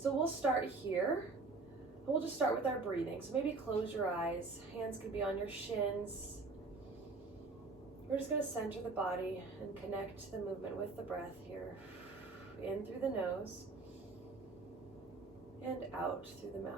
So we'll start here. We'll just start with our breathing. So maybe close your eyes. Hands could be on your shins. We're just going to center the body and connect the movement with the breath here. In through the nose and out through the mouth.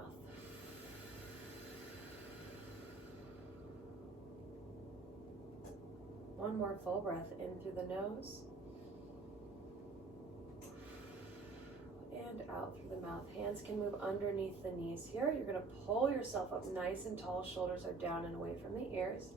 One more full breath in through the nose and out through the mouth. Hands can move underneath the knees here. You're going to pull yourself up nice and tall. Shoulders are down and away from the ears.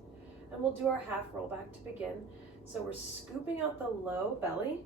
And we'll do our half roll back to begin. So we're scooping out the low belly,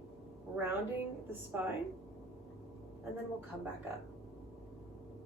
rounding the spine, and then we'll come back up.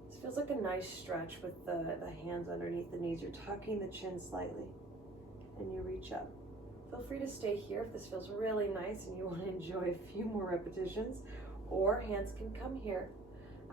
This feels like a nice stretch with the hands underneath the knees. You're tucking the chin slightly and you reach up. Feel free to stay here if this feels really nice and you want to enjoy a few more repetitions, or hands can come here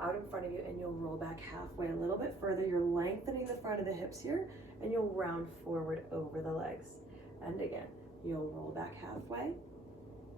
out in front of you and you'll roll back halfway a little bit further. You're lengthening the front of the hips here and you'll round forward over the legs. And again, you'll roll back halfway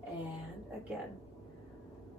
and again.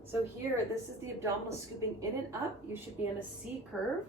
So here, this is the abdominal scooping in and up. You should be in a C curve.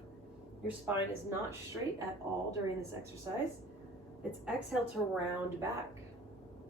Your spine is not straight at all during this exercise. It's exhale to round back.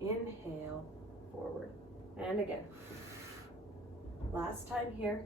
Inhale, forward. And again. Last time here.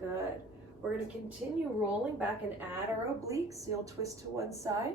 Good. We're going to continue rolling back and add our obliques. So you'll twist to one side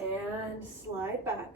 and slide back.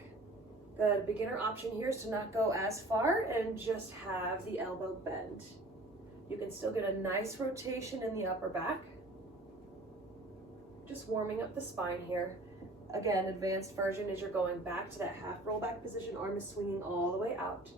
Good. Beginner option here is to not go as far and just have the elbow bend. You can still get a nice rotation in the upper back. Just warming up the spine here. Again, advanced version is you're going back to that half roll back position. Arm is swinging all the way out.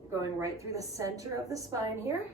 You're going right through the center of the spine here.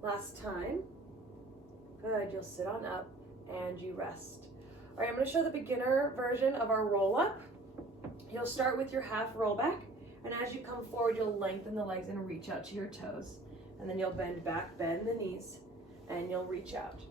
Last time. Good. You'll sit on up and you rest. All right, I'm going to show the beginner version of our roll up. You'll start with your half roll back, and as you come forward, you'll lengthen the legs and reach out to your toes. And then you'll bend back, bend the knees, and you'll reach out.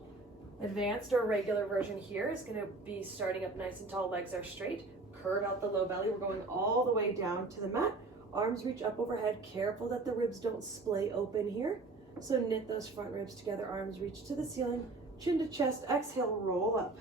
Advanced or regular version here is going to be starting up nice and tall, legs are straight. Curve out the low belly. We're going all the way down to the mat. Arms reach up overhead. Careful that the ribs don't splay open here. So knit those front ribs together, arms reach to the ceiling, chin to chest, exhale, roll up,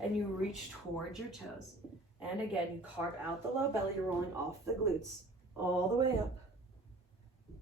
and you reach towards your toes. And again, you carve out the low belly, you're rolling off the glutes, all the way up.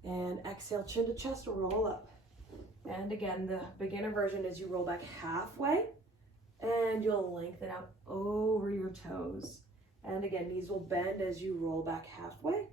And exhale, chin to chest, roll up. And again, the beginner version is you roll back halfway, and you'll lengthen out over your toes. And again, knees will bend as you roll back halfway,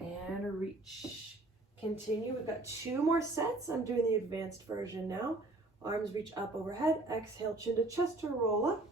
and reach. Continue. We've got 2 more sets. I'm doing the advanced version now. Arms reach up overhead. Exhale, chin to chest to roll up.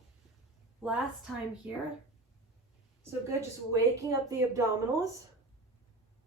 Last time here. So good. Just waking up the abdominals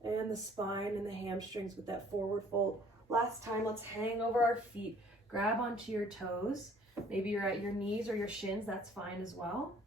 and the spine and the hamstrings with that forward fold. Last time, let's hang over our feet. Grab onto your toes. Maybe you're at your knees or your shins. That's fine as well.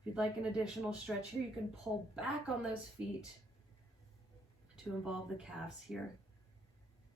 If you'd like an additional stretch here, you can pull back on those feet to involve the calves here.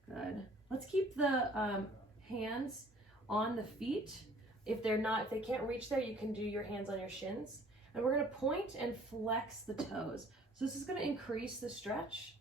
Good. Let's keep the hands on the feet. If they can't reach there, you can do your hands on your shins. And we're going to point and flex the toes. So this is going to increase the stretch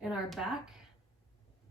in our back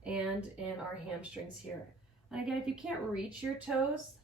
and in our hamstrings here. And again, if you can't reach your toes,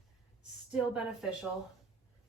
still beneficial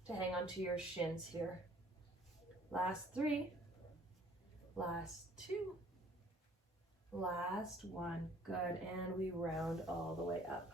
to hang onto your shins here. Last 3, last 2, last 1. Good. And we round all the way up.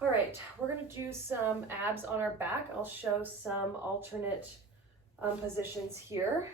All right, we're going to do some abs on our back. I'll show some alternate positions here.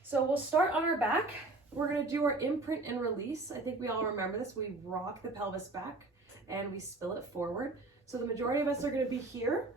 So we'll start on our back. We're going to do our imprint and release. I think we all remember this. We rock the pelvis back and we spill it forward. So the majority of us are going to be here.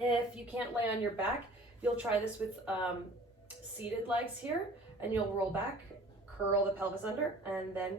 If you can't lay on your back, you'll try this with seated legs here, and you'll roll back, curl the pelvis under, and then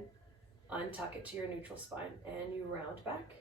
untuck it to your neutral spine, and you round back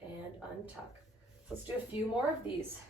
and untuck. So let's do a few more of these.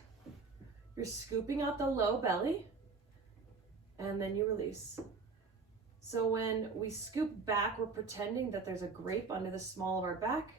You're scooping out the low belly, and then you release. So when we scoop back, we're pretending that there's a grape under the small of our back,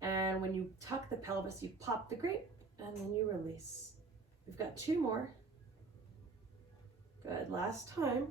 and when you tuck the pelvis, you pop the grape, and then you release. We've got 2 more. Good, last time.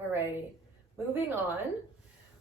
Alrighty, Moving on,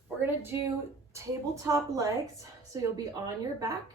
we're gonna do tabletop legs. So you'll be on your back.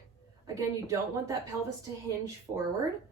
Again, you don't want that pelvis to hinge forward.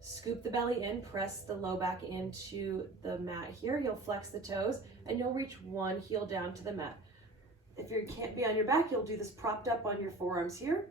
Scoop the belly in, press the low back into the mat here. You'll flex the toes and you'll reach one heel down to the mat. If you can't be on your back, you'll do this propped up on your forearms here,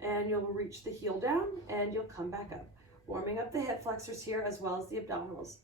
and you'll reach the heel down and you'll come back up. Warming up the hip flexors here as well as the abdominals.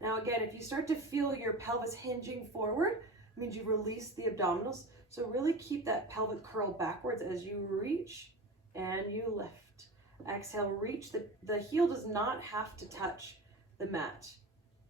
Now again, if you start to feel your pelvis hinging forward, it means you've released the abdominals. So really keep that pelvic curl backwards as you reach and you lift. Exhale, reach. The heel does not have to touch the mat.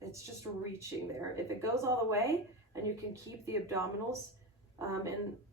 It's just reaching there. If it goes all the way and you can keep the abdominals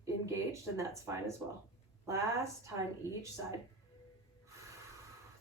engaged, then that's fine as well. Last time, each side.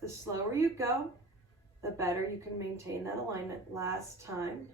The slower you go, the better you can maintain that alignment. Last time.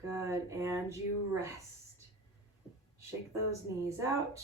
Good, and you rest. Shake those knees out.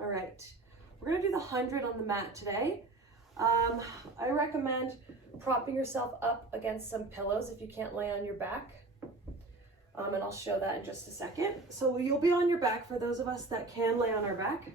All right, we're gonna do the 100 on the mat today. I recommend propping yourself up against some pillows if you can't lay on your back. And I'll show that in just a second. So you'll be on your back for those of us that can lay on our back.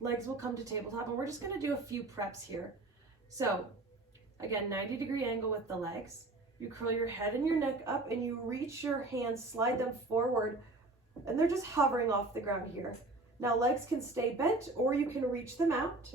Legs will come to tabletop, and we're just gonna do a few preps here. So again, 90-degree angle with the legs. You curl your head and your neck up and you reach your hands, slide them forward, and they're just hovering off the ground here. Now legs can stay bent or you can reach them out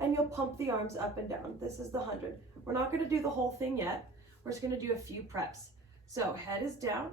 and you'll pump the arms up and down. This is the 100. We're not gonna do the whole thing yet. We're just gonna do a few preps. So head is down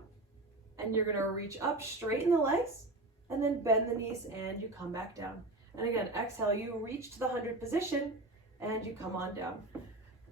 and you're gonna reach up, straighten the legs, and then bend the knees and you come back down. And again, exhale, you reach to the 100 position and you come on down.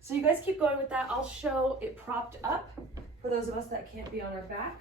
So you guys keep going with that. I'll show it propped up for those of us that can't be on our back.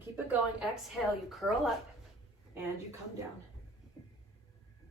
Keep it going. Exhale, you curl up and you come down.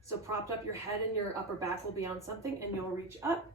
So propped up, your head and your upper back will be on something and you'll reach up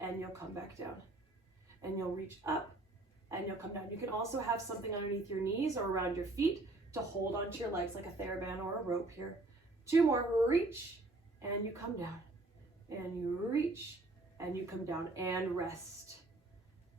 and you'll come back down. And you'll reach up and you'll come down. You can also have something underneath your knees or around your feet to hold onto your legs like a TheraBand or a rope here. 2 more, reach and you come down. And you reach and you come down and rest.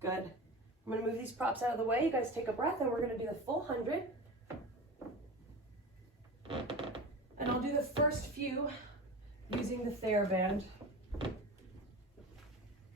Good. I'm gonna move these props out of the way. You guys take a breath and we're gonna do the full 100. And I'll do the first few using the TheraBand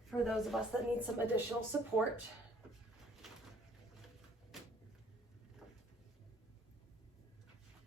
for those of us that need some additional support.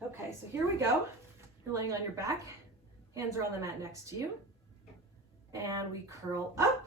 Okay, so here we go. You're laying on your back. Hands are on the mat next to you. And we curl up.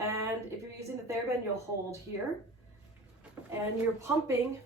And if you're using the TheraBand, you'll hold here. And you're pumping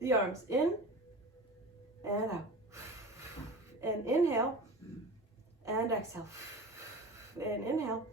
the arms in and out. And inhale and exhale. And inhale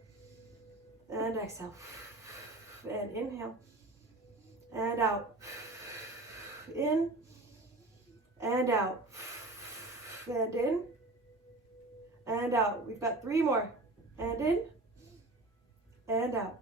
and exhale. And inhale and out. In and out. And in and out. We've got 3 more. And in and out.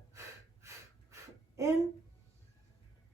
In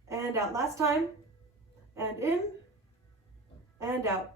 and out. Last time. And in and out.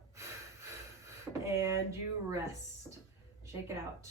And you rest. Shake it out.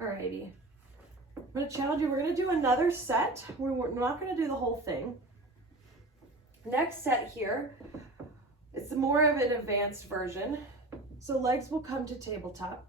Alrighty. I'm going to challenge you. We're going to do another set. We're not going to do the whole thing. Next set here, it's more of an advanced version. So legs will come to tabletop.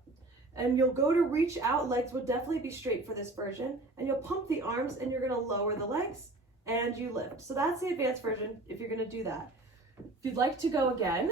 And you'll go to reach out. Legs will definitely be straight for this version. And you'll pump the arms and you're going to lower the legs and you lift. So that's the advanced version if you're going to do that. If you'd like to go again,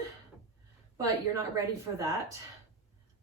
but you're not ready for that,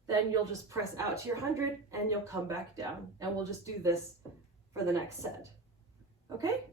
then you'll just press out to your 100 and you'll come back down. And we'll just do this for the next set. Okay?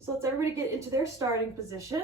So let's everybody get into their starting position.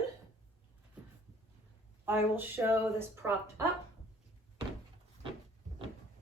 I will show this propped up.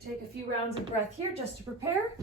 Take a few rounds of breath here just to prepare.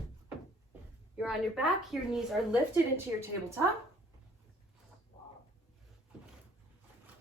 You're on your back, your knees are lifted into your tabletop.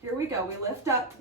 Here we go, we lift up.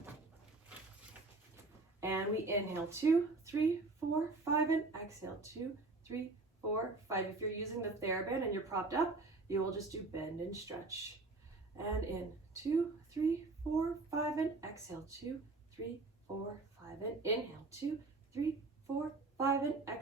And we inhale, 2, 3, 4, 5, and exhale, 2, 3, 4, 5. If you're using the TheraBand and you're propped up, you will just do bend and stretch. And in, 2, 3, 4, 5, and exhale, 2, 3, 4, 5, and inhale, 2, 3, 4,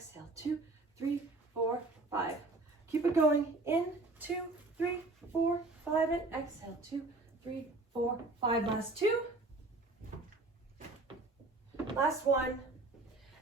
exhale, 2, 3, 4, 5. Keep it going, in, 2, 3, 4, 5, and exhale, 2, 3, 4, 5, last 2. Last one,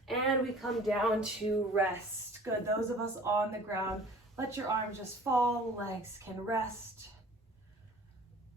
and we come down to rest. Good, those of us on the ground, let your arms just fall, legs can rest.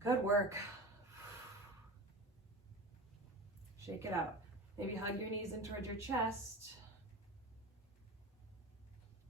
Good work. Shake it out. Maybe hug your knees in towards your chest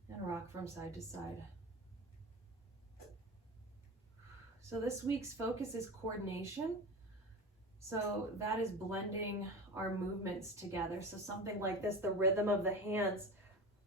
and rock from side to side. So this week's focus is coordination. So that is blending our movements together. So something like this, the rhythm of the hands,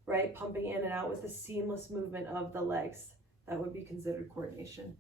right, pumping in and out with the seamless movement of the legs, that would be considered coordination.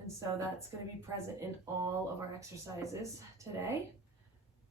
And so that's going to be present in all of our exercises today.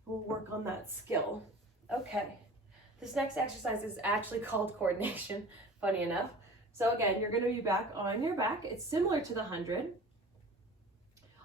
We'll work on that skill. Okay, this next exercise is actually called coordination, funny enough. So again, you're going to be back on your back. It's similar to the 100.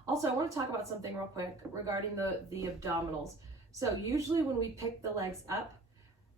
Also, I want to talk about something real quick regarding the abdominals. So usually when we pick the legs up,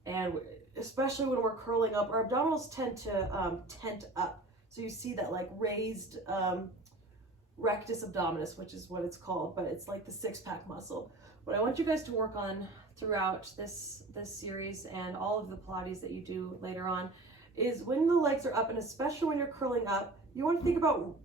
and especially when we're curling up, our abdominals tend to tent up. So you see that like raised rectus abdominis, which is what it's called, but it's like the six-pack muscle. What I want you guys to work on throughout this series and all of the Pilates that you do later on is when the legs are up, and especially when you're curling up, you want to think about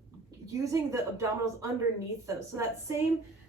using the abdominals underneath those. So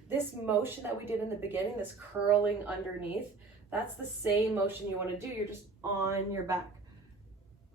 this motion that we did in the beginning, this curling underneath, that's the same motion you want to do. You're just on your back.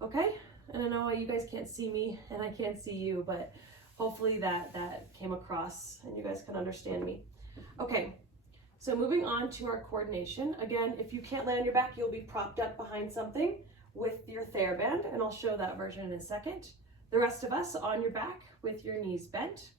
Okay? And I know you guys can't see me and I can't see you, but hopefully that came across and you guys can understand me. Okay. So moving on to our coordination. Again, if you can't lay on your back, you'll be propped up behind something with your TheraBand, and I'll show that version in a second. The rest of us on your back with your knees bent.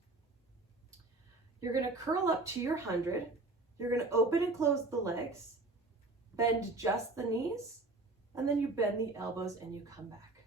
You're going to curl up to your 100. You're going to open and close the legs, bend just the knees, and then you bend the elbows and you come back.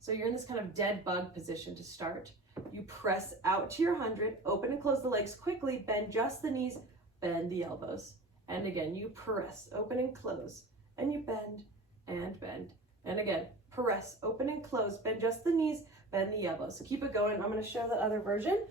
So you're in this kind of dead bug position to start. You press out to your 100, open and close the legs quickly, bend just the knees, bend the elbows. And again, you press, open and close, and you bend and bend. And again, press, open and close, bend just the knees, bend the elbows. So keep it going. I'm going to show the other version.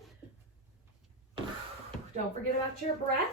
Don't forget about your breath.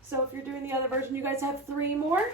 So if you're doing the other version, you guys have 3 more.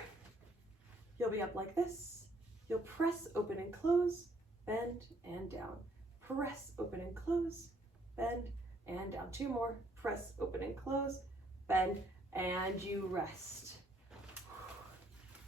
You'll be up like this. You'll press, open and close, bend and down. Press, open and close, bend and down. 2 more. Press, open and close, bend, and you rest.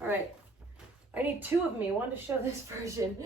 All right. I need 2 of me. I wanted to show this version.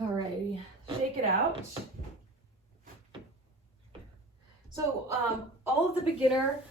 All righty. Shake it out. So all of the beginner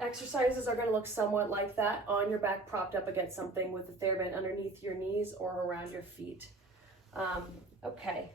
exercises are going to look somewhat like that, on your back propped up against something with the TheraBand underneath your knees or around your feet. Okay.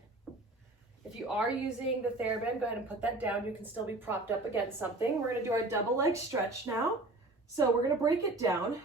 If you are using the TheraBand, go ahead and put that down. You can still be propped up against something. We're going to do our double leg stretch now. So we're going to break it down.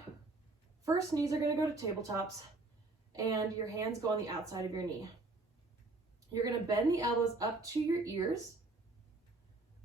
First, knees are going to go to tabletops, and your hands go on the outside of your knee. You're going to bend the elbows up to your ears,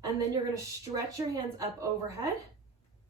and then you're going to stretch your hands up overhead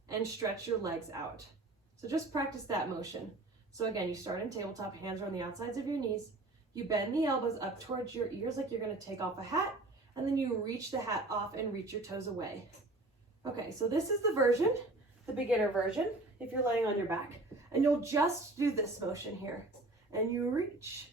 and stretch your legs out. So just practice that motion. So again, you start in tabletop, hands are on the outsides of your knees. You bend the elbows up towards your ears like you're going to take off a hat, and then you reach the hat off and reach your toes away. Okay, so this is the version, the beginner version, if you're laying on your back. And you'll just do this motion here, and you reach.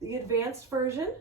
The advanced version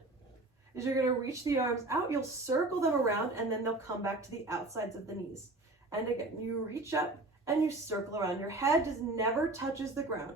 is you're going to reach the arms out, you'll circle them around, and then they'll come back to the outsides of the knees. And again, you reach up and you circle around. Your head never touches the ground.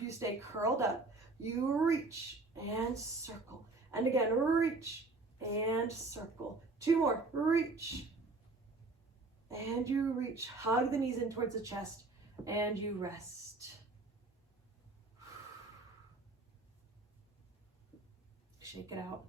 You stay curled up. You reach and circle. And again, reach and circle. 2 more. Reach. And you reach. Hug the knees in towards the chest. And you rest. Shake it out.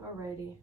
Alrighty.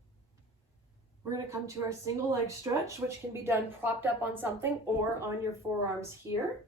We're going to come to our single leg stretch, which can be done propped up on something or on your forearms here.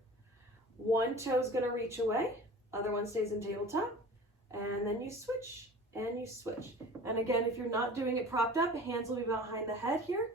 One toe is going to reach away, other one stays in tabletop, and then you switch. and you switch. And again, if you're not doing it propped up, hands will be behind the head here,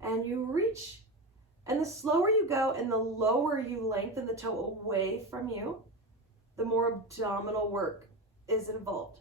and you reach. And the slower you go and the lower you lengthen the toe away from you, the more abdominal work is involved.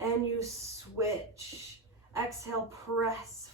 And you switch. Exhale, press,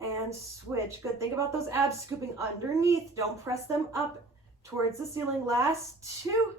and switch. Good, think about those abs scooping underneath. Don't press them up towards the ceiling. Last two.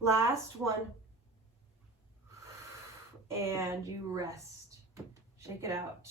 Last one. And you rest. Shake it out.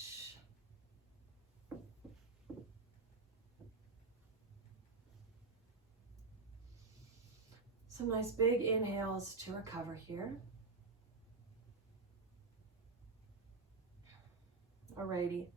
Some nice big inhales to recover here. Alrighty,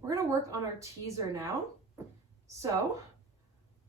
we're gonna work on our teaser now. So,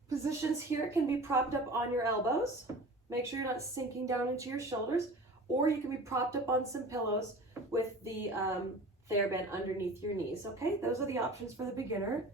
positions here can be propped up on your elbows. Make sure you're not sinking down into your shoulders, or you can be propped up on some pillows with the TheraBand underneath your knees, okay? Those are the options for the beginner.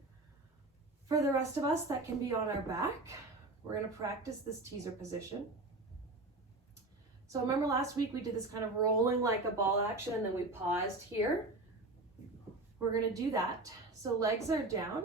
For the rest of us, that can be on our back. We're gonna practice this teaser position. So remember last week we did this kind of rolling like a ball action and then we paused here. We're gonna do that. So legs are down,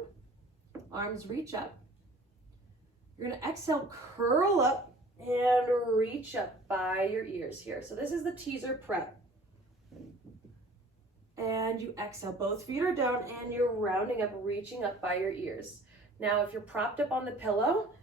arms reach up. You're gonna exhale, curl up and reach up by your ears here. So this is the teaser prep. And you exhale, both feet are down and you're rounding up, reaching up by your ears. Now, if you're propped up on the pillow,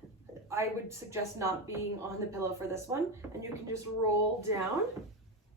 I would suggest not being on the pillow for this one. And you can just roll down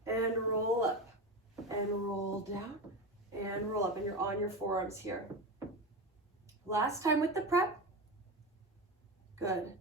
and roll up and roll down and roll up, and you're on your forearms here. Last time with the prep. Good.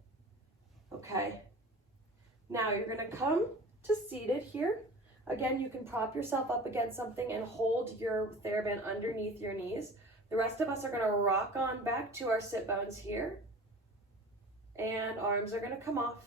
Okay. Now you're gonna come to seated here. Again, you can prop yourself up against something and hold your TheraBand underneath your knees. The rest of us are gonna rock on back to our sit bones here. And arms are gonna come off.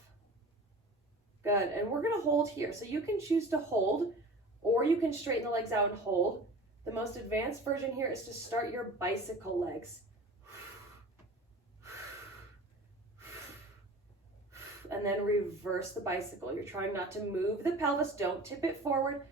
Good, and we're gonna hold here. So you can choose to hold, or you can straighten the legs out and hold. The most advanced version here is to start your bicycle legs. And then reverse the bicycle. You're trying not to move the pelvis, don't tip it forward.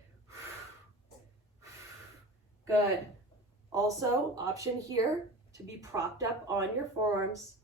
Good. Also, option here to be propped up on your forearms.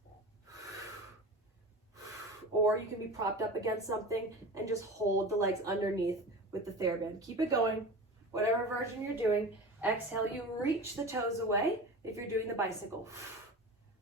Or you can be propped up against something and just hold the legs underneath with the TheraBand. Keep it going, whatever version you're doing. Exhale, you reach the toes away if you're doing the bicycle.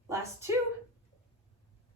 Last two.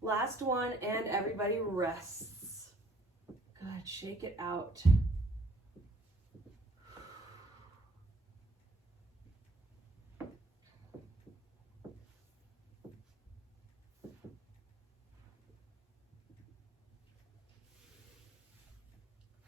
Last one, and everybody rests. Good, shake it out.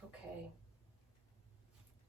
Okay.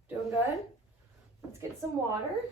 Doing good? Let's get some water.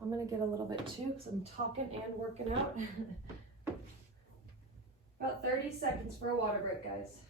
I'm gonna get a little bit too because I'm talking and working out. About 30 seconds for a water break, guys.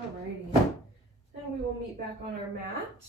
Alrighty, and we will meet back on our mat.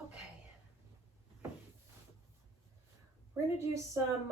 Okay, we're gonna do some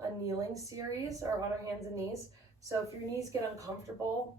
a kneeling series or on our hands and knees. So if your knees get uncomfortable,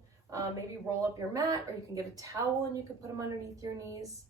maybe roll up your mat, or you can get a towel and you can put them underneath your knees.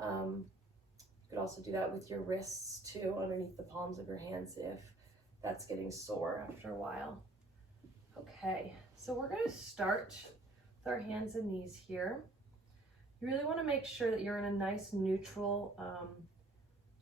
You could also do that with your wrists too, underneath the palms of your hands if that's getting sore after a while. Okay, so we're gonna start with our hands and knees here. You really wanna make sure that you're in a nice neutral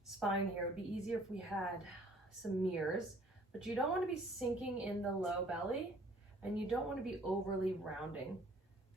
spine here. It would be easier if we had some mirrors, but you don't wanna be sinking in the low belly, and you don't wanna be overly rounding.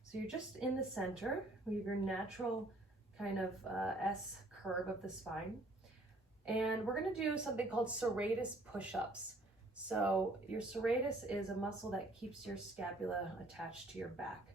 So you're just in the center with your natural kind of S curve of the spine. And we're gonna do something called serratus push-ups. So your serratus is a muscle that keeps your scapula attached to your back.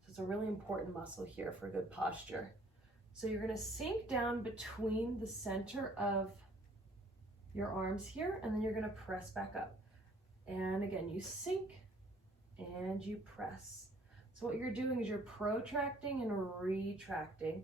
So it's a really important muscle here for good posture. So you're gonna sink down between the center of your arms here, and then you're gonna press back up. And again, you sink and you press. So what you're doing is you're protracting and retracting.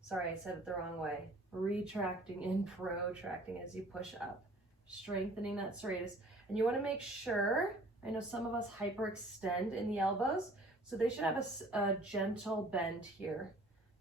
Sorry, I said it the wrong way. Retracting and protracting as you push up, strengthening that serratus. And you want to make sure, I know some of us hyperextend in the elbows, so they should have a gentle bend here,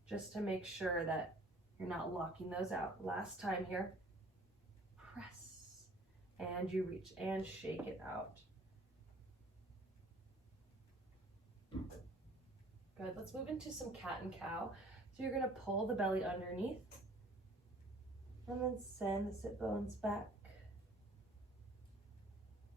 just to make sure that you're not locking those out. Last time here, press, and you reach and shake it out. Good, let's move into some cat and cow. So you're gonna pull the belly underneath, and then send the sit bones back.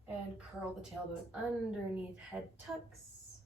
And curl the tailbone underneath, head tucks.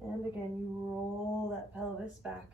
And again, you roll that pelvis back.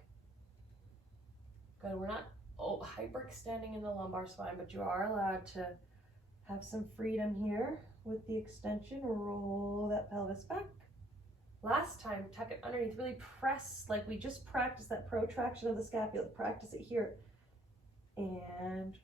Good, we're not hyperextending in the lumbar spine, but you are allowed to have some freedom here with the extension. Roll that pelvis back. Last time, tuck it underneath, really press like we just practiced that protraction of the scapula. Practice it here. And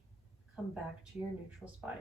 come back to your neutral spine.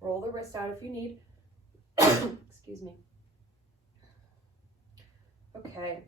Roll the wrist out if you need. Excuse me. Okay.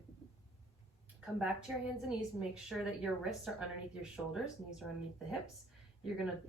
Come back to your hands and knees. Make sure that your wrists are underneath your shoulders. Knees are underneath the hips. You're going to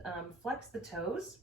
flex the toes.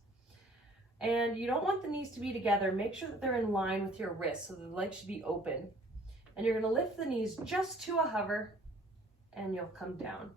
And you don't want the knees to be together. Make sure that they're in line with your wrists, so the legs should be open. And you're going to lift the knees just to a hover, and you'll come down.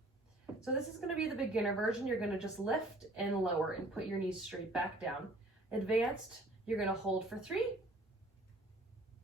So this is going to be the beginner version. You're going to just lift and lower and put your knees straight back down. Advanced, you're going to hold for 3,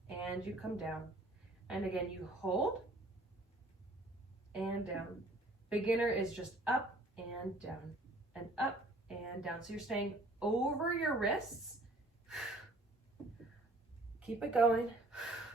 and you come down. And again, you hold and down. Beginner is just up and down and up and down. So you're staying over your wrists. Keep it going.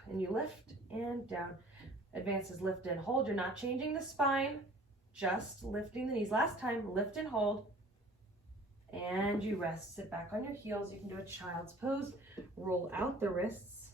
And you lift and down. Advanced is lift and hold. You're not changing the spine, just lifting the knees. Last time, lift and hold. And you rest. Sit back on your heels. You can do a child's pose. Roll out the wrists.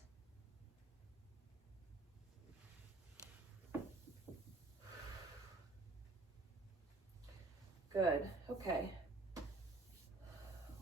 Good. Okay.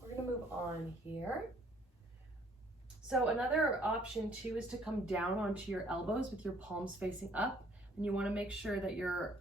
We're going to move on here. So another option too is to come down onto your elbows with your palms facing up, and you want to make sure that you're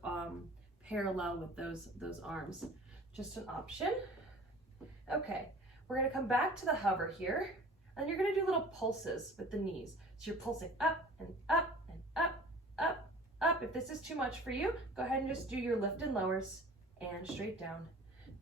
parallel with those arms. Just an option. Okay, we're going to come back to the hover here, and you're going to do little pulses with the knees. So you're pulsing up and up and up, up, up. If this is too much for you, go ahead and just do your lift and lowers and straight down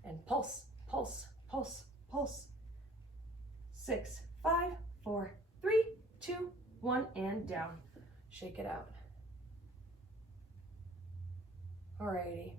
and pulse, pulse, pulse, pulse. 6, 5, 4, 3, 2, 1, and down. Shake it out. Alrighty.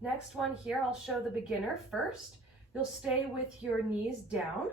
Next one here, I'll show the beginner first. You'll stay with your knees down,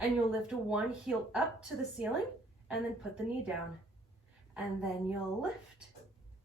and you'll lift one heel up to the ceiling, and then put the knee down. And then you'll lift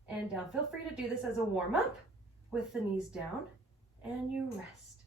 and down. Feel free to do this as a warm-up with the knees down, and you rest.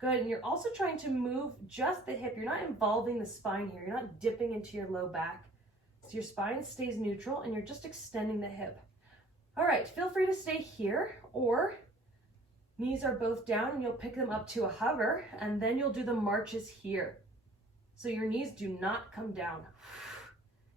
Good, and you're also trying to move just the hip. You're not involving the spine here. You're not dipping into your low back. So your spine stays neutral, and you're just extending the hip. All right, feel free to stay here, or knees are both down, and you'll pick them up to a hover, and then you'll do the marches here. So your knees do not come down.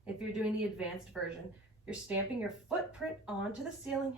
If you're doing the advanced version, you're stamping your footprint onto the ceiling,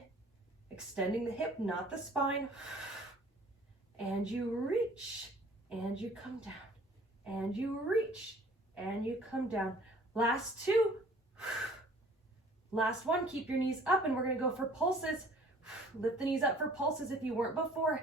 extending the hip, not the spine. And you reach, and you come down, and you reach, and you come down. Last 2. Last one, keep your knees up, and we're gonna go for pulses. Lift the knees up for pulses if you weren't before.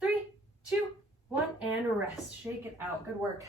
3, 2, 1, and rest. Shake it out, good work.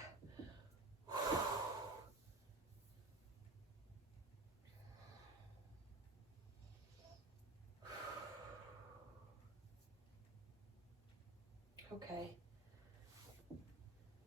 Okay,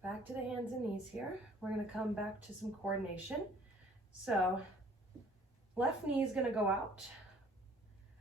back to the hands and knees here. We're gonna come back to some coordination. So left knee is gonna go out,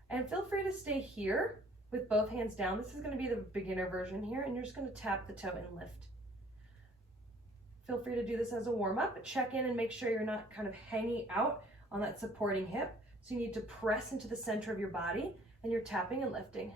and feel free to stay here with both hands down. This is going to be the beginner version here, and you're just going to tap the toe and lift. Feel free to do this as a warm-up, but check in and make sure you're not kind of hanging out on that supporting hip. So you need to press into the center of your body, and you're tapping and lifting.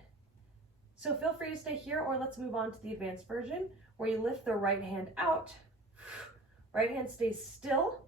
So feel free to stay here, or let's move on to the advanced version where you lift the right hand out. Right hand stays still.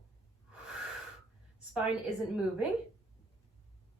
Spine isn't moving.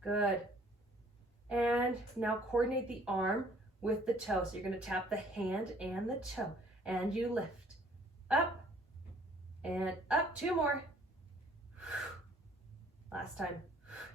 Good. And now coordinate the arm with the toe. So you're going to tap the hand and the toe, and you lift. Up and up. 2 more. Last time.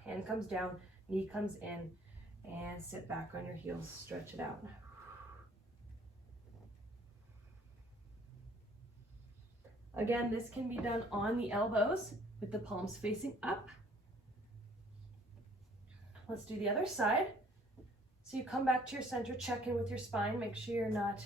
Hand comes down, knee comes in, and sit back on your heels. Stretch it out. Again, this can be done on the elbows with the palms facing up. Let's do the other side. So you come back to your center, check in with your spine, make sure you're not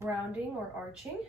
rounding or arching.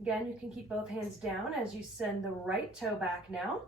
Again, you can keep both hands down as you send the right toe back now.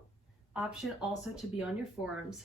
Option also to be on your forearms.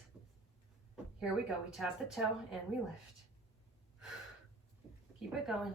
Here we go. We tap the toe and we lift. Keep it going.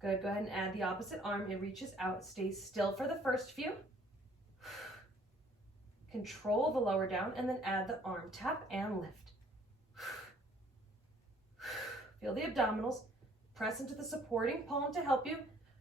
Good. Go ahead and add the opposite arm. It reaches out. Stay still for the first few. Control the lower down and then add the arm. Tap and lift. Feel the abdominals. Press into the supporting palm to help you.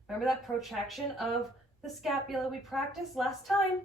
Remember that protraction of the scapula we practiced last time.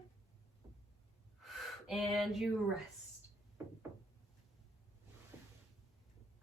And you rest.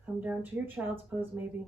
Come down to your child's pose maybe.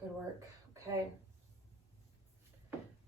Good work. Okay.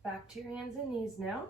Back to your hands and knees now.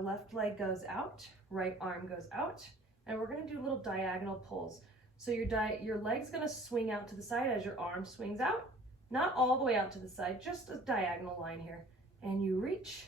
Left leg goes out, right arm goes out, and we're going to do little diagonal pulls. So your leg's going to swing out to the side as your arm swings out. Not all the way out to the side, just a diagonal line here. And you reach.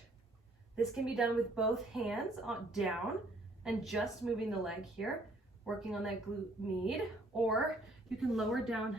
This can be done with both hands down and just moving the leg here, working on that glute med, or you can lower down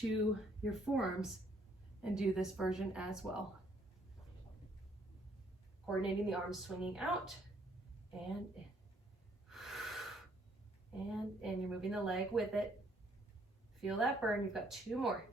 to your forearms and do this version as well. Coordinating the arms swinging out and in. And in. You're moving the leg with it. Feel that burn. You've got 2 more.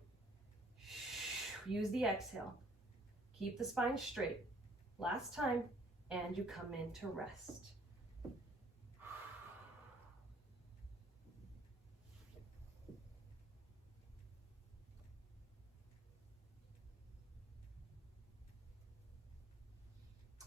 Use the exhale. Keep the spine straight. Last time, and you come in to rest.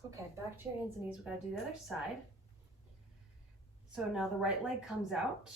Okay, back to your hands and knees. We've got to do the other side. So now the right leg comes out,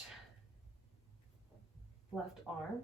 left arm,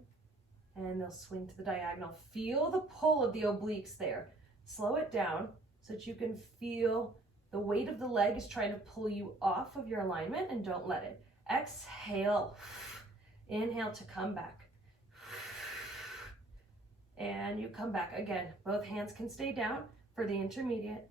and they'll swing to the diagonal. Feel the pull of the obliques there. Slow it down so that you can feel the weight of the leg is trying to pull you off of your alignment, and don't let it. Exhale. Inhale to come back. And you come back. Again, both hands can stay down for the intermediate.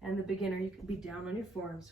And the beginner, you can be down on your forearms.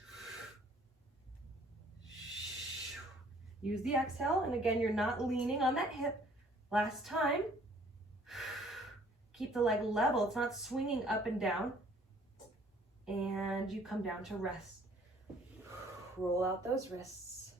Use the exhale, and again, you're not leaning on that hip. Last time. Keep the leg level. It's not swinging up and down. And you come down to rest. Roll out those wrists.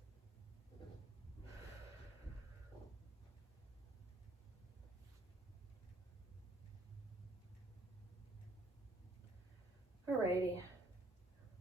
Alrighty.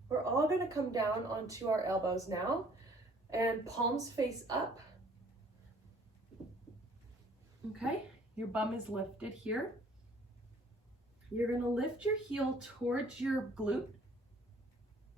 We're all going to come down onto our elbows now and palms face up. Okay, your bum is lifted here. You're going to lift your heel towards your glute,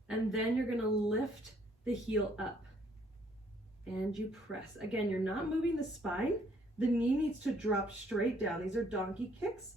and then you're going to lift the heel up and you press. Again, you're not moving the spine. The knee needs to drop straight down. These are donkey kicks.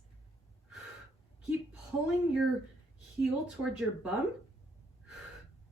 Keep pulling your heel towards your bum,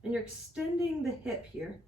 and you're extending the hip here.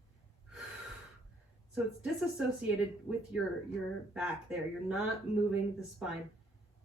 So it's disassociated with your back there. You're not moving the spine.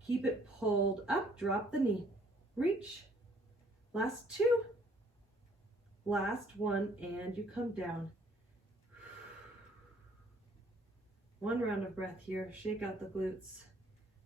Keep it pulled up, drop the knee. Reach. Last 2. Last 1, and you come down. 1 round of breath here. Shake out the glutes.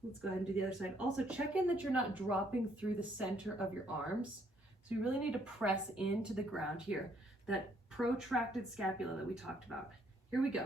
Let's go ahead and do the other side. Also check in that you're not dropping through the center of your arms. So you really need to press into the ground here. That protracted scapula that we talked about. Here we go.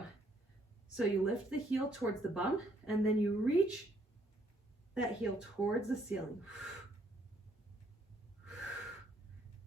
So you lift the heel towards the bum and then you reach that heel towards the ceiling.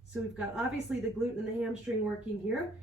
So we've got obviously the glute and the hamstring working here.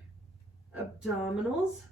Abdominals,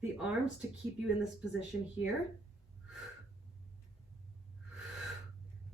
the arms to keep you in this position here.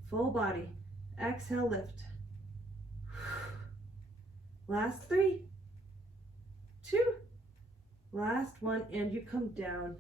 Full body. Exhale, lift. Last 3, 2, last 1, and you come down.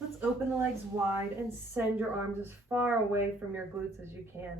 Let's open the legs wide and send your arms as far away from your glutes as you can.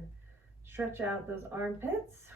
Stretch out those armpits.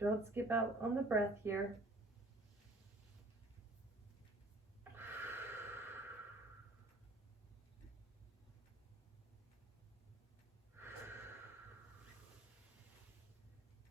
Don't skip out on the breath here.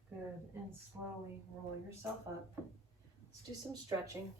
Good, and slowly roll yourself up. Let's do some stretching.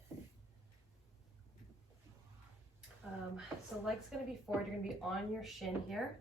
So leg's gonna be forward, you're gonna be on your shin here.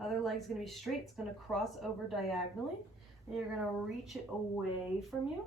Other leg's gonna be straight, it's gonna cross over diagonally, and you're gonna reach it away from you.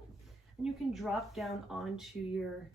And you can drop down onto your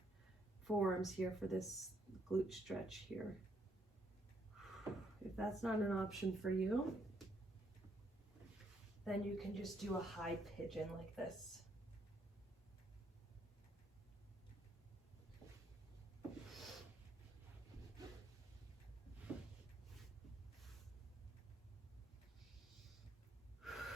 forearms here for this glute stretch here. If that's not an option for you, then you can just do a high pigeon like this.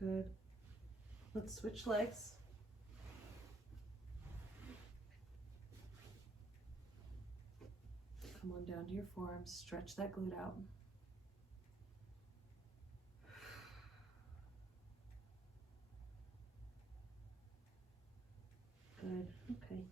Good. Let's switch legs. Come on down to your forearms, stretch that glute out. Good, okay.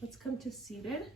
Let's come to seated.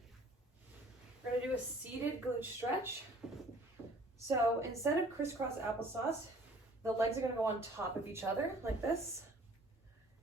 We're gonna do a seated glute stretch. So instead of crisscross applesauce, the legs are gonna go on top of each other like this.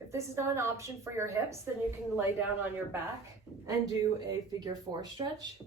If this is not an option for your hips, then you can lay down on your back and do a figure 4 stretch.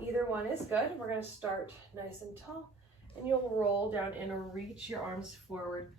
Either one is good. We're gonna start nice and tall, and you'll roll down and reach your arms forward,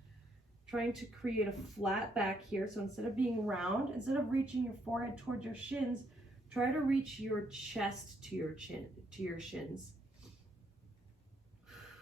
trying to create a flat back here. So instead of being round, instead of reaching your forehead towards your shins, try to reach your chest to your chin, to your shins.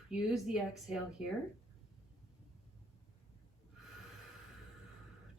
Use the exhale here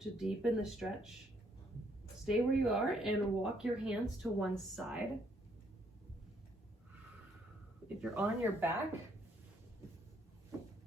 to deepen the stretch. Stay where you are and walk your hands to one side. If you're on your back,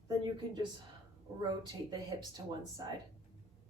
then you can just rotate the hips to one side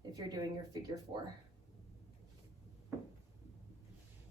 if you're doing your figure 4.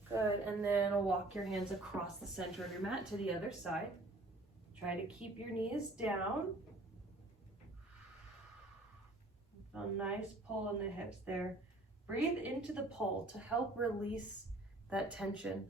Good, and then walk your hands across the center of your mat to the other side. Try to keep your knees down. A nice pull in the hips there. Breathe into the pull to help release that tension.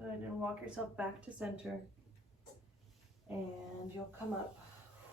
Good, and walk yourself back to center. And you'll come up.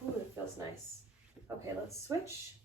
Ooh, it feels nice. Okay, let's switch.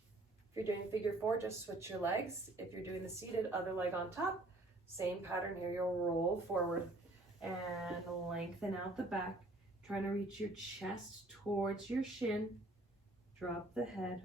If you're doing figure 4, just switch your legs. If you're doing the seated, other leg on top. Same pattern here, you'll roll forward and lengthen out the back. Trying to reach your chest towards your shin. Drop the head.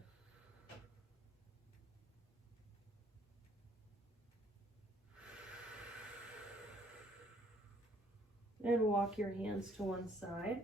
And walk your hands to one side.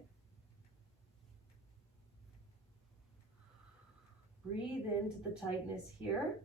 Breathe into the tightness here.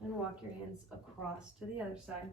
And walk your hands across to the other side.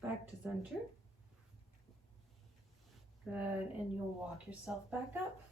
Back to center. Good, and you'll walk yourself back up.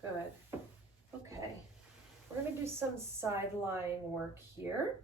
Good. Okay. We're going to do some side lying work here.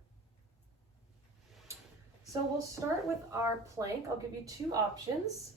So we'll start with our plank. I'll give you two options.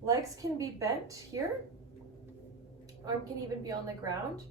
Legs can be bent here. Arm can even be on the ground.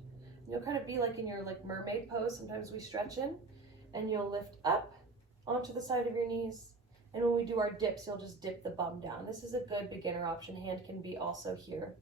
You'll kind of be like in your mermaid pose. Sometimes we stretch in, and you'll lift up onto the side of your knees. And when we do our dips, you'll just dip the bum down. This is a good beginner option. Hand can be also here.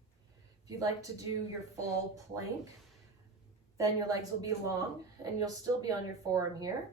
If you'd like to do your full plank, then your legs will be long and you'll still be on your forearm here.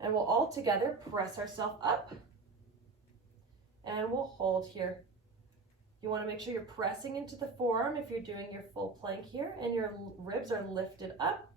And we'll all together press ourselves up and we'll hold here. You want to make sure you're pressing into the forearm if you're doing your full plank here, and your ribs are lifted up.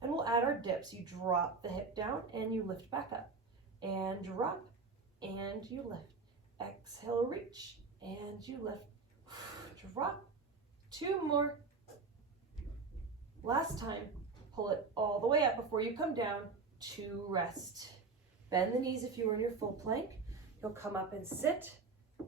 And we'll add our dips. You drop the hip down and you lift back up, and drop and you lift. Exhale, reach and you lift. Drop. Two more. Last time. Pull it all the way up before you come down to rest. Bend the knees if you were in your full plank. You'll come up and sit,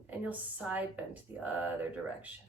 and you'll side bend to the other direction.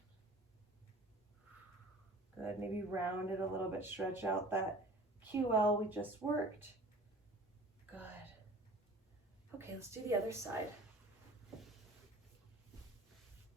Good. Maybe round it a little bit. Stretch out that QL we just worked. Good. Okay, let's do the other side.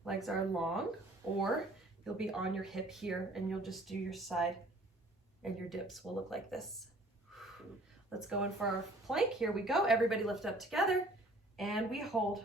Legs are long, or you'll be on your hip here and you'll just do your side, and your dips will look like this. Let's go in for our plank. Here we go. Everybody lift up together and we hold.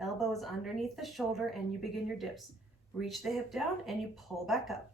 Elbows underneath the shoulder and you begin your dips. Reach the hip down and you pull back up.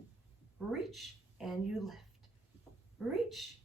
Reach and you lift. Reach.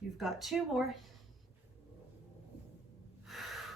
You've got two more.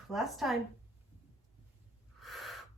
Last time.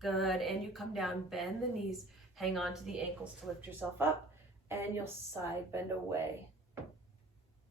Good. And you come down, bend the knees, hang on to the ankles to lift yourself up, and you'll side bend away.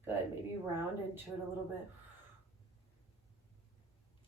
Good. Maybe round into it a little bit.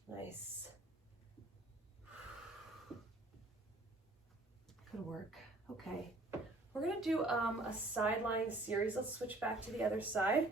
Nice. Good work. Okay. We're going to do a side lying series. Let's switch back to the other side.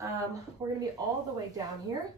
We're going to be all the way down here.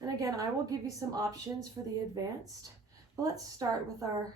And again, I will give you some options for the advanced. But let's start with our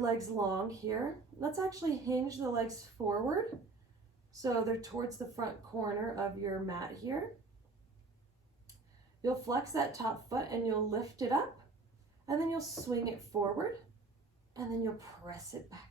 legs long here. Let's actually hinge the legs forward so they're towards the front corner of your mat here. You'll flex that top foot and you'll lift it up, and then you'll swing it forward, and then you'll press it back.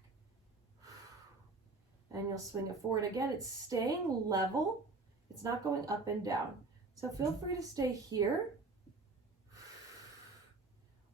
And you'll swing it forward again. It's staying level. It's not going up and down. So feel free to stay here,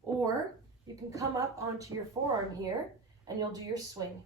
or you can come up onto your forearm here and you'll do your swing.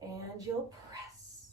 And you'll press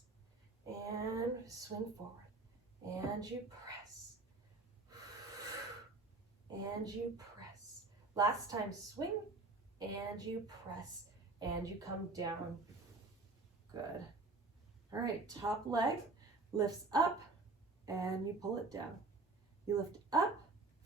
and swing forward, and you press and you press. Last time, swing and you press and you come down. Good. All right, top leg lifts up and you pull it down. You lift up,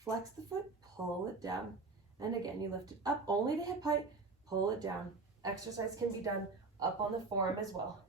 flex the foot, pull it down. And again, you lift it up only to hip height, pull it down. Exercise can be done up on the forearm as well.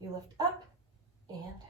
You lift up and down,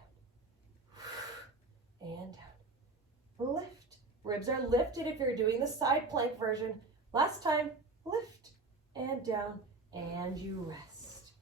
and down. Lift. Ribs are lifted if you're doing the side plank version. Last time, lift and down, and you rest.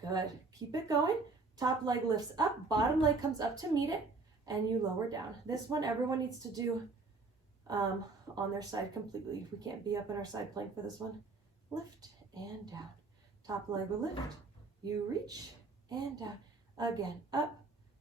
Good. Keep it going. Top leg lifts up, bottom leg comes up to meet it, and you lower down. This one everyone needs to do on their side completely. We can't be up in our side plank for this one. Lift and down. Top leg will lift. You reach and down. Again, up.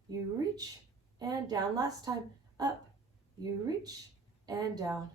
You reach and down. Last time, up. You reach and down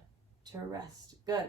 to rest. Good.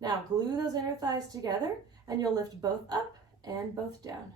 Now glue those inner thighs together and you'll lift both up and both down.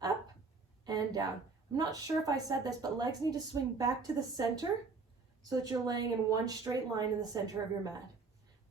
Up and down. I'm not sure if I said this, but legs need to swing back to the center so that you're laying in one straight line in the center of your mat.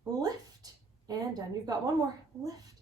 Lift and down. You've got one more. Lift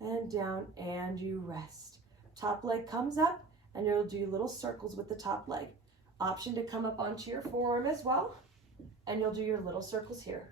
and down, and you rest. Top leg comes up and you'll do little circles with the top leg. Option to come up onto your forearm as well, and you'll do your little circles here.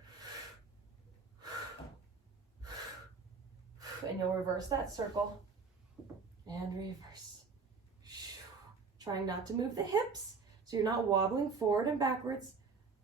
And you'll reverse that circle and reverse. Trying not to move the hips so you're not wobbling forward and backwards.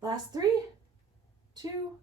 Last 3, 2,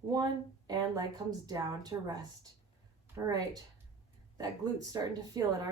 1, and leg comes down to rest. All right, that glute's starting to feel it,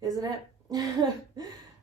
isn't it?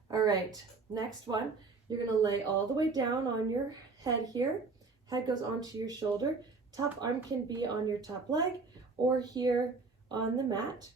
All right, next one. You're gonna lay all the way down on your head here. Head goes onto your shoulder. Top arm can be on your top leg or here on the mat.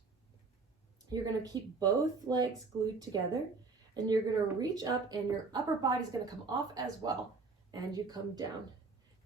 You're gonna keep both legs glued together and you're gonna reach up and your upper body's gonna come off as well. And you come down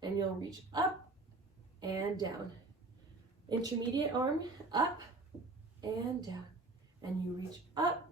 and you'll reach up and down. Intermediate arm up and down. And you reach up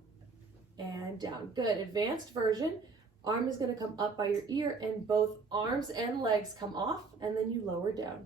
and down. Good. Advanced version. Arm is going to come up by your ear and both arms and legs come off and then you lower down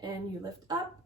and you lift up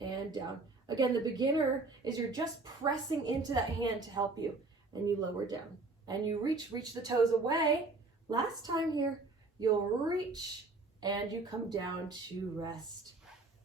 and down. Again, the beginner is you're just pressing into that hand to help you and you lower down and you reach the toes away. Last time here, you'll reach and you come down to rest.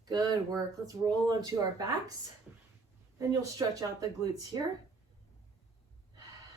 Good work. Let's roll onto our backs and you'll stretch out the glutes here.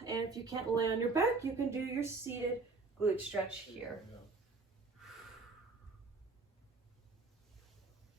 And if you can't lay on your back, you can do your seated glute stretch here.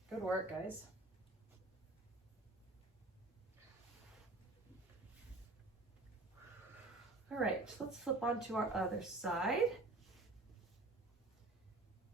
Good work, guys. All right, let's flip onto our other side.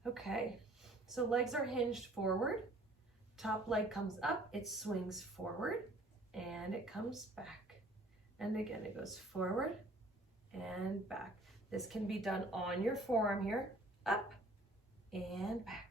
Okay, so legs are hinged forward. Top leg comes up, it swings forward, and it comes back. And again, it goes forward and back. This can be done on your forearm here, up and back.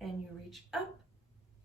And you reach up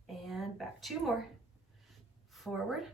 and back. 2 more. Forward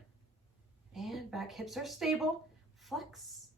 and back. Hips are stable. Flex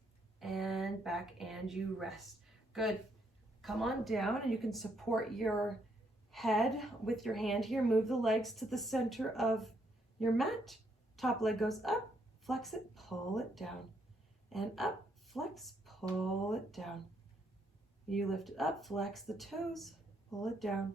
and back, and you rest. Good. Come on down, and you can support your head with your hand here. Move the legs to the center of your mat. Top leg goes up. Flex it, pull it down, and up, flex, pull it down. You lift it up, flex the toes, pull it down,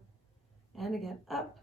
and again, up,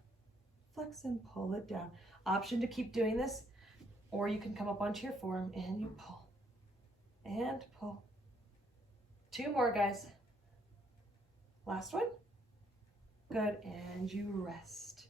flex and pull it down. Option to keep doing this, or you can come up onto your forearm and you pull, and pull. 2 more, guys. Last one. Good, and you rest.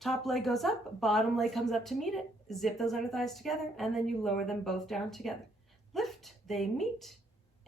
Top leg goes up, bottom leg comes up to meet it. Zip those under thighs together, and then you lower them both down together. Lift, they meet,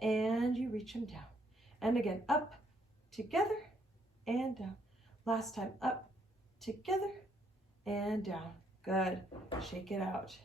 and you reach them down. And again, up, together, and down. Last time, up, together, and down. Good. Shake it out.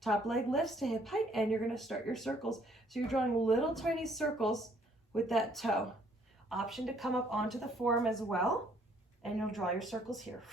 Top leg lifts to hip height, and you're going to start your circles. So you're drawing little tiny circles with that toe. Option to come up onto the forearm as well, and you'll draw your circles here.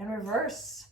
And reverse.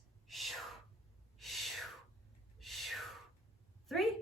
3,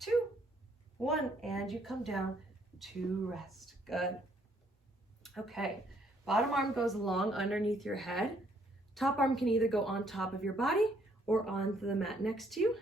2, 1, and you come down to rest. Good. Okay, bottom arm goes long underneath your head. Top arm can either go on top of your body or onto the mat next to you.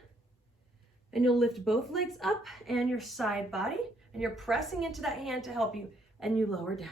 And you'll lift both legs up and your side body, and you're pressing into that hand to help you, and you lower down.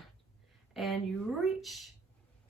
And you reach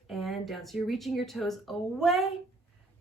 and down. So you're reaching your toes away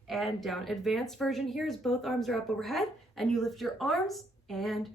and down. Advanced version here is both arms are up overhead, and you lift your arms and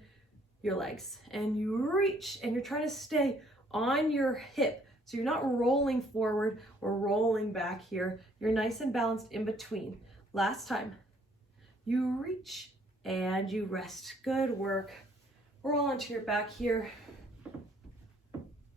your legs, and you reach, and you're trying to stay on your hip. So you're not rolling forward or rolling back here. You're nice and balanced in between. Last time. You reach and you rest. Good work. Roll onto your back here.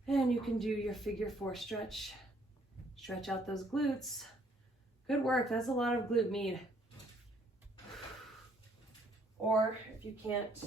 And you can do your figure 4 stretch. Stretch out those glutes. Good work. That's a lot of glute med. Or if you can't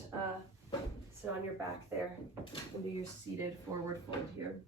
sit on your back there, you can do your seated forward fold here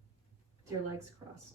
with your legs crossed.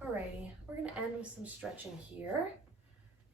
Alrighty, we're going to end with some stretching here.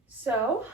So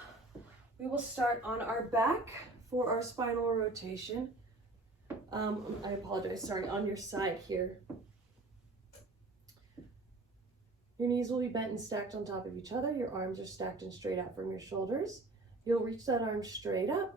we will start on our back for our spinal rotation. I apologize, sorry, on your side here. Your knees will be bent and stacked on top of each other. Your arms are stacked and straight out from your shoulders. You'll reach that arm straight up.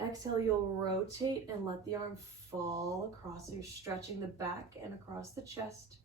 Exhale, you'll rotate and let the arm fall across. So you're stretching the back and across the chest.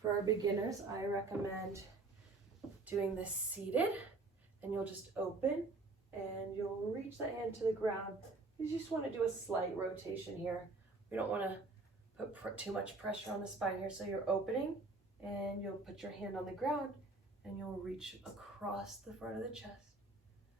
For our beginners, I recommend doing this seated, and you'll just open and you'll reach that hand to the ground. You just want to do a slight rotation here. We don't want to put too much pressure on the spine here. So you're opening and you'll put your hand on the ground and you'll reach across the front of the chest.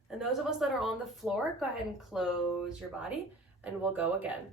And those of us that are on the floor, go ahead and close your body and we'll go again.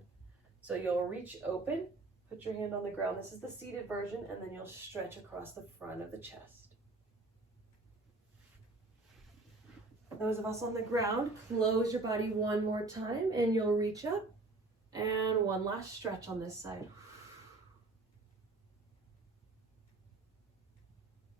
So you'll reach open, put your hand on the ground. This is the seated version, and then you'll stretch across the front of the chest. Those of us on the ground, close your body one more time and you'll reach up. And one last stretch on this side.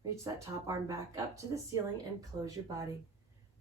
Reach that top arm back up to the ceiling and close your body.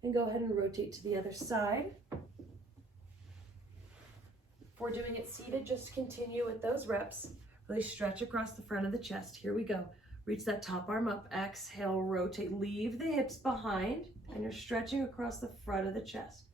And go ahead and rotate to the other side. If we're doing it seated, just continue with those reps. Really stretch across the front of the chest. Here we go. Reach that top arm up. Exhale, rotate. Leave the hips behind. And you're stretching across the front of the chest.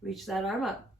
Reach that arm up.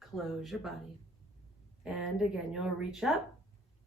Close your body. And again, you'll reach up.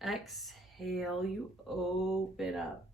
Exhale, you open up.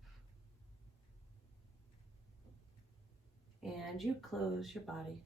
And you close your body.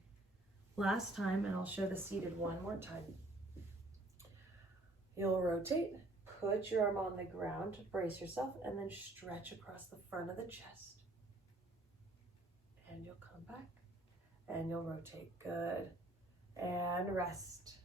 Last time, and I'll show the seated one more time. You'll rotate, put your arm on the ground to brace yourself, and then stretch across the front of the chest. And you'll come back, and you'll rotate. Good. And rest.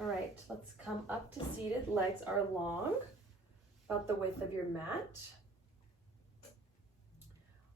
All right, let's come up to seated. Legs are long, about the width of your mat.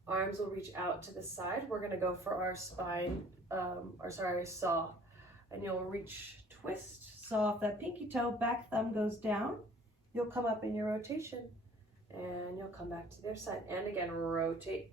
Arms will reach out to the side. We're gonna go for our spine, saw. And you'll reach, twist, saw off that pinky toe, back thumb goes down. You'll come up in your rotation and you'll come back to the other side. And again, rotate.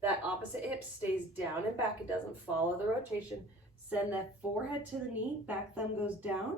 That opposite hip stays down and back. It doesn't follow the rotation. Send that forehead to the knee, back thumb goes down,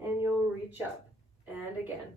and you'll reach up. And again,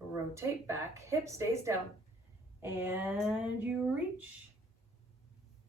rotate back, hip stays down. And you reach.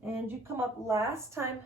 And you come up last time.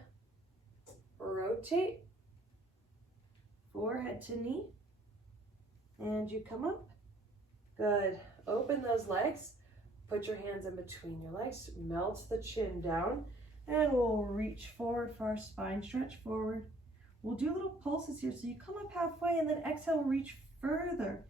Rotate. Forehead to knee. And you come up. Good. Open those legs. Put your hands in between your legs. Melt the chin down. And we'll reach forward for our spine stretch forward. We'll do little pulses here. So you come up halfway and then exhale, reach further.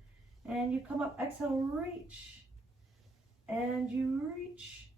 And you come up, exhale, reach. And you reach.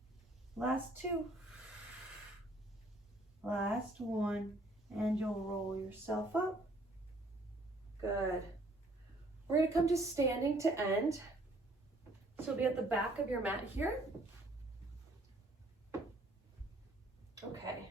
Last two. Last one. And you'll roll yourself up. Good. We're going to come to standing to end. So you'll be at the back of your mat here. Okay.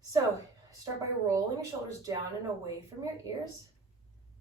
So start by rolling your shoulders down and away from your ears.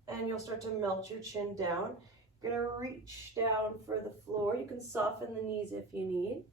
And you'll start to melt your chin down. You're going to reach down for the floor. You can soften the knees if you need.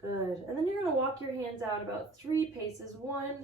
Good. And then you're going to walk your hands out about 3 paces. 1,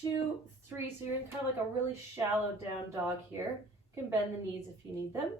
2, 3. So you're in kind of like a really shallow down dog here. You can bend the knees if you need them.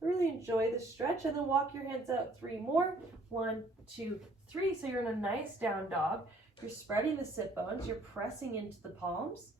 Really enjoy the stretch, and then walk your hands out 3 more. 1, 2, 3. So you're in a nice down dog. You're spreading the sit bones. You're pressing into the palms.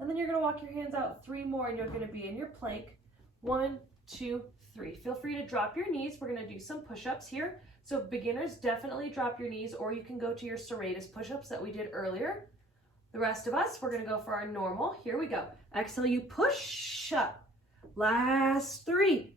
And then you're going to walk your hands out 3 more, and you're going to be in your plank. 1, 2, 3. Feel free to drop your knees. We're going to do some push-ups here. So beginners, definitely drop your knees, or you can go to your serratus push-ups that we did earlier. The rest of us, we're going to go for our normal. Here we go. Exhale, you push up. Last 3.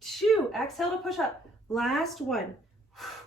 2. Exhale to push up. Last 1.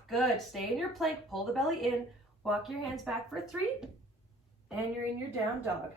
Good. Stay in your plank. Pull the belly in. Walk your hands back for 3. And you're in your down dog.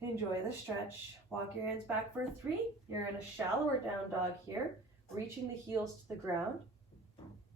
Enjoy the stretch. Walk your hands back for 3. You're in a shallower down dog here. Reaching the heels to the ground.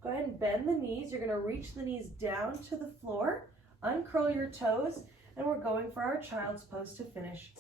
Go ahead and bend the knees. You're going to reach the knees down to the floor. Uncurl your toes. And we're going for our child's pose to finish.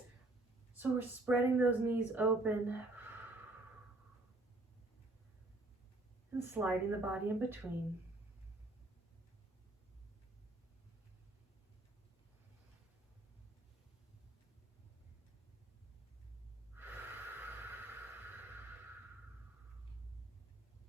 So we're spreading those knees open. And sliding the body in between.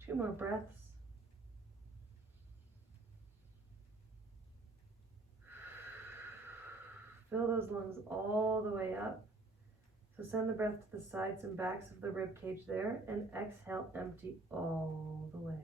Two more breaths. Fill those lungs all the way up. So send the breath to the sides and backs of the rib cage there, and exhale, empty all the way.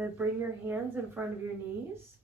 Good. Bring your hands in front of your knees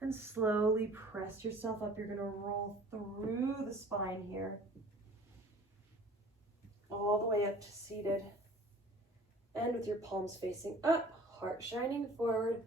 and slowly press yourself up. You're going to roll through the spine here, all the way up to seated. And with your palms facing up, heart shining forward,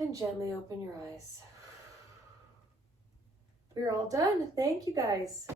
and gently open your eyes. We're all done. Thank you, guys.